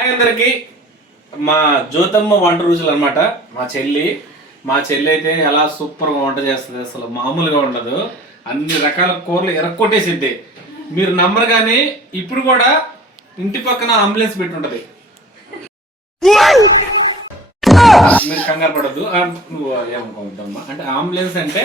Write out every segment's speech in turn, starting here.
Hi అందరికి. మా జ్యోతమ్మ వంట రుచులు అనమాట. మా చెల్లి అయితే ఎలా సూపర్గా వంట చేస్తుంది, అసలు మామూలుగా ఉండదు. అన్ని రకాల కూరలు ఎరక్కొట్టేసిద్ది. మీరు నమ్మరు కానీ ఇప్పుడు కూడా ఇంటి పక్కన అంబులెన్స్ పెట్టి ఉంటది. మీరు కంగారు పడద్దు. నువ్వు ఏమనుకోవద్దమ్మా. అంటే అంబులెన్స్ అంటే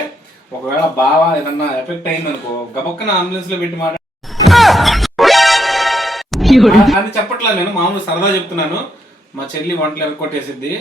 ఒకవేళ బాగా ఏదన్నా ఎఫెక్ట్ అయింది అనుకో, గబక్కన అంబులెన్స్ లో పెట్టి మాట అని చెప్పట్లా, నేను మామూలు సరదా చెప్తున్నాను. మా చెల్లి వంటలు ఎరకొట్టేసిద్ది.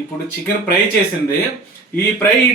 ఇప్పుడు చికెన్ ఫ్రై చేసింది. ఈ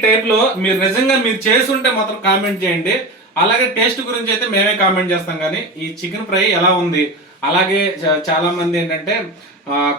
టైప్ లో మీరు నిజంగా మీరు చేస్తుంటే మాత్రం కామెంట్ చేయండి. అలాగే టేస్ట్ గురించి అయితే మేమే కామెంట్ చేస్తాం. కానీ ఈ చికెన్ ఫ్రై ఎలా ఉంది, అలాగే చాలా మంది ఏంటంటే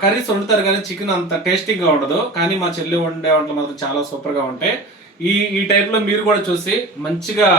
కర్రీస్ వండుతారు కానీ చికెన్ అంత టేస్టీగా ఉండదు. కానీ మా చెల్లి వండే వంటలు మాత్రం చాలా సూపర్ గా ఉంటాయి. ఈ టైప్ లో మీరు కూడా చూసి మంచిగా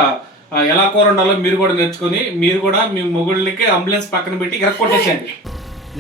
ఎలా కూర ఉండాలో మీరు కూడా నేర్చుకుని మీరు కూడా మీ మొగుళ్ళకి అంబులెన్స్ పక్కన పెట్టి ఎరక్కొట్టేసేయండి.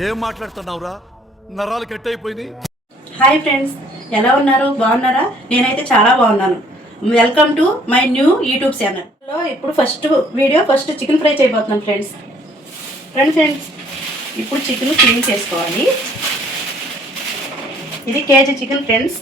ఏం మాట్లాడుతున్నావురా, నరాలు కట్ అయిపోయింది. హాయ్ ఫ్రెండ్స్, ఎలా ఉన్నారు? బాగున్నారా? నేనైతే చాలా బాగున్నాను. Welcome to my new YouTube ఛానల్లో ఇప్పుడు ఫస్ట్ చికెన్ ఫ్రై చేయబోతున్నాను ఫ్రెండ్స్. ఇప్పుడు చికెన్ క్లీన్ చేసుకోవాలి. ఇది కేజీ చికెన్ ఫ్రెండ్స్.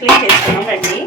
క్లీన్ చేసుకున్నాం రండి.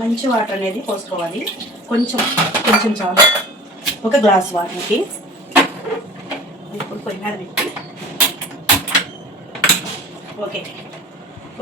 మంచి వాటర్ అనేది పోసుకోవాలి. కొంచెం చాలు, ఒక గ్లాస్ వాటర్కి. ఇప్పుడు పొయ్యి మీద పెట్టి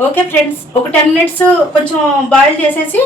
ఓకే ఫ్రెండ్స్, ఒక 10 minutes కొంచెం బాయిల్ చేసేసి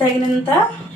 తగినంత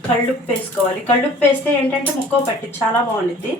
కళ్ళుప్పు వేసుకోవాలి. కళ్ళుప్పు వేస్తే ఏంటంటే ముక్క పట్టి చాలా బాగుంటుంది.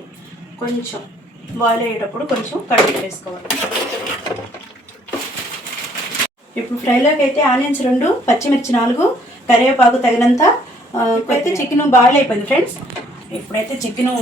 కొంచెం బాయిల్ అయ్యేటప్పుడు కొంచెం కళ్ళుప్పు వేసుకోవాలి. ఇప్పుడు ఫ్రైలోకి అయితే ఆనియన్స్ 2, పచ్చిమిర్చి 4, కరివేపాకు తగినంత. ఇప్పుడైతే చికెన్ బాయిల్ అయిపోయింది ఫ్రెండ్స్. ఇప్పుడైతే చికెన్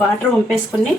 వాటర్ వంపేసుకుని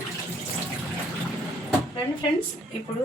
రండి ఫ్రెండ్స్. ఇప్పుడు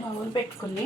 బౌల్ పెట్టుకుని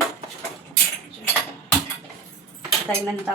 తగినంత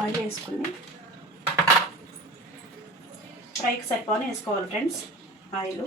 ఆయిల్ వేసుకుని ఫ్రైకి సరిపోని వేసుకోవాలి ఫ్రెండ్స్. ఆయిల్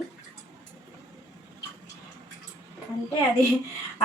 అంటే అది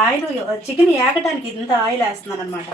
ఆయిల్ చికెన్ ఏగటానికి ఇంత ఆయిల్ వేస్తున్నాను అనమాట.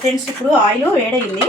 ఫ్రెండ్స్ ఇప్పుడు ఆయిల్ వేడయింది.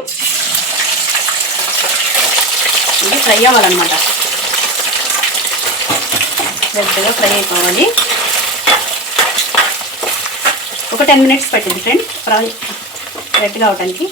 ఇది ఫ్రై అవ్వాలన్నమాట. రెడ్గా ఫ్రై అయిపోవాలి. ఒక 10 minutes పట్టింది ఫ్రెండ్స్ ఫ్రై రెడ్గా అవడానికి.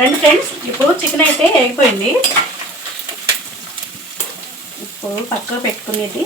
రండి ఫ్రెండ్స్, ఇప్పుడు చికెన్ అయితే అయిపోయింది. ఇప్పుడు పక్కకు పెట్టుకునేది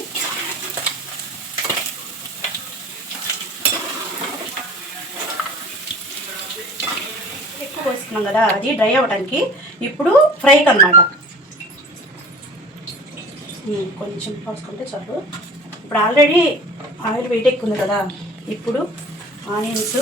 ఎక్కువ పోసుకున్నాం కదా, అది డ్రై అవ్వడానికి. ఇప్పుడు ఫ్రైకి అన్నమాట కొంచెం పోసుకుంటే చాలు. ఇప్పుడు ఆల్రెడీ ఆయిల్ వెయిట్ ఎక్కువ ఉంది కదా. ఇప్పుడు ఆనియన్స్,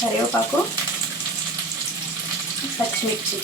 కరివేపాకు, పచ్చిమిర్చి,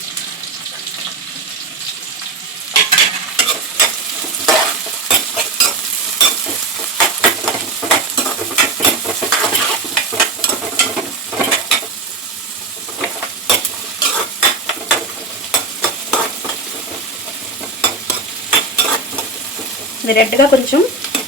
ఇది రెడ్గా కొంచెం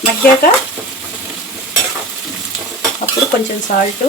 మగ్గాక అప్పుడు కొంచెం సాల్ట్,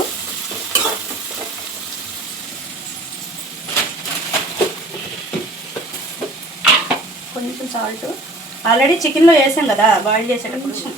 ఆల్రెడీ చికెన్లో వేసాం కదా బాయిల్ చేసేటప్పుడు కొంచెం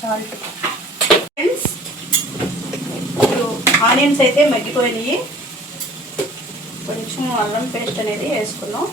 సాల్ట్. ఫ్రెండ్స్ ఇప్పుడు ఆనియన్స్ అయితే మగ్గిపోయినాయి. కొంచెం అల్లం పేస్ట్ అనేది వేసుకున్నాం.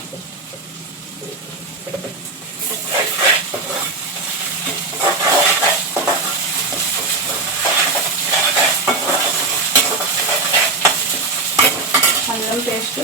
అల్లం పేస్టు,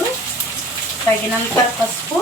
తగినంత పసుపు,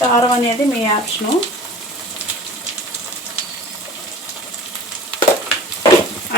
కారం అనేది మీ ఆప్షను.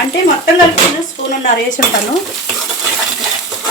అంటే మొత్తం కలిపి స్పూన్ వేసి ఉంటాను.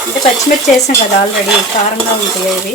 అంటే పచ్చిమిర్చి వేసాం కదా ఆల్రెడీ, కారంగా ఉంటాయి అవి.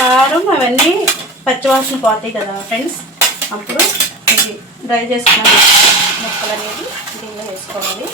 కారం అవన్నీ పచ్చివాసన పోతాయి కదా ఫ్రెండ్స్, అప్పుడు ఇది డ్రై చేసుకున్న ముక్కలు అనేది దీనిలో వేసుకోవాలి.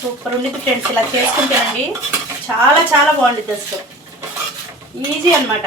సూపర్ ఉండిద్ది ఫ్రెండ్స్, ఇలా చేసుకుంటేనండి చాలా చాలా బాగుంటుంది. అసలు ఈజీ అన్నమాట.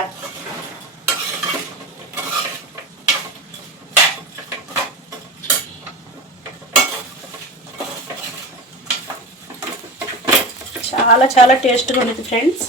చాలా చాలా టేస్ట్గా ఉంటుంది ఫ్రెండ్స్.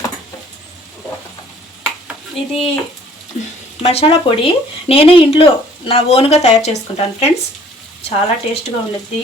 ఇది మసాలా పొడి నేనే ఇంట్లో నా ఓన్గా తయారు చేసుకుంటాను ఫ్రెండ్స్, చాలా టేస్ట్గా ఉంటుంది.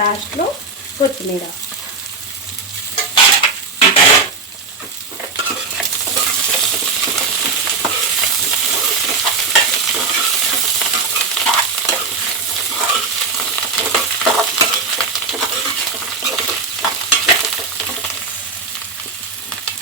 లాస్ట్లో కొత్తిమీర.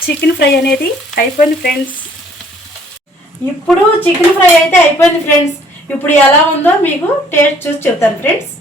చికెన్ ఫ్రై అనేది అయిపోయింది ఫ్రెండ్స్. ఇప్పుడు చికెన్ ఫ్రై అయితే అయిపోయింది ఫ్రెండ్స్. ఇప్పుడు ఎలా ఉందో మీకు టేస్ట్ చూసి చెప్తాను ఫ్రెండ్స్.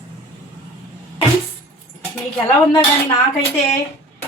మీకు ఎలా ఉందో కానీ నాకైతే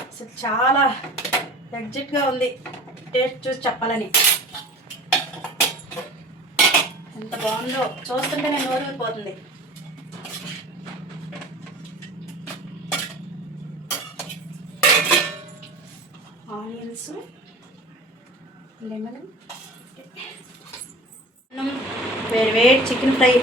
అసలు చాలా ఎగ్జైట్గా ఉంది టేస్ట్ చూసి చెప్పాలని. ఎంత బాగుందో చూస్తుంటే నేను నోరు ఊరిపోతుంది. ఆనియన్స్, లెమన్, వేడి వేడి చికెన్ ఫ్రై.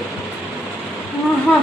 ఆహా,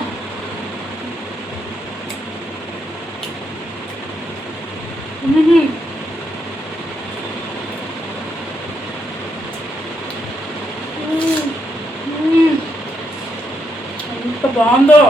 ఎంత బాగుందో,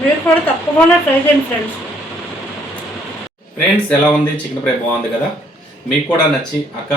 మీరు కూడా తప్పకుండా ట్రై చేయండి ఫ్రెండ్స్. ఫ్రెండ్స్ ఎలా ఉంది చికెన్ ఫ్రై? బాగుంది కదా? మీకు కూడా నచ్చి అక్క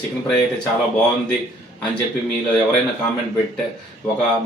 చికెన్ ఫ్రై అయితే చాలా బాగుంది అని చెప్పి మీలో ఎవరైనా కామెంట్ పెట్టే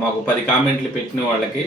మాకు 10 కామెంట్లు పెట్టిన వాళ్ళకి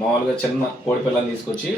మామూలుగా చిన్న కోడి పిల్లని తీసుకొచ్చి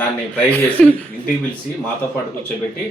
దాన్ని ఫ్రై చేసి ఇంటికి పిలిచి మాతో పాటు కూర్చోబెట్టి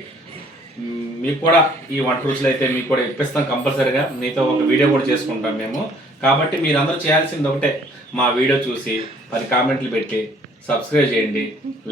మీకు కూడా ఈ వంట రుచులు అయితే మీకు కూడా ఇప్పిస్తాం కంపల్సరీగా. మీతో ఒక వీడియో కూడా చేసుకుంటాం మేము. కాబట్టి మీరందరూ చేయాల్సింది ఒకటే, మా వీడియో చూసి 10 కామెంట్లు పెట్టి సబ్స్క్రైబ్ చేయండి,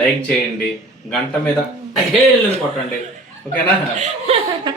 లైక్ చేయండి, గంట మీద కొట్టండి. ఓకేనా?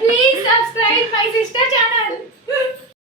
Please subscribe my sister channel.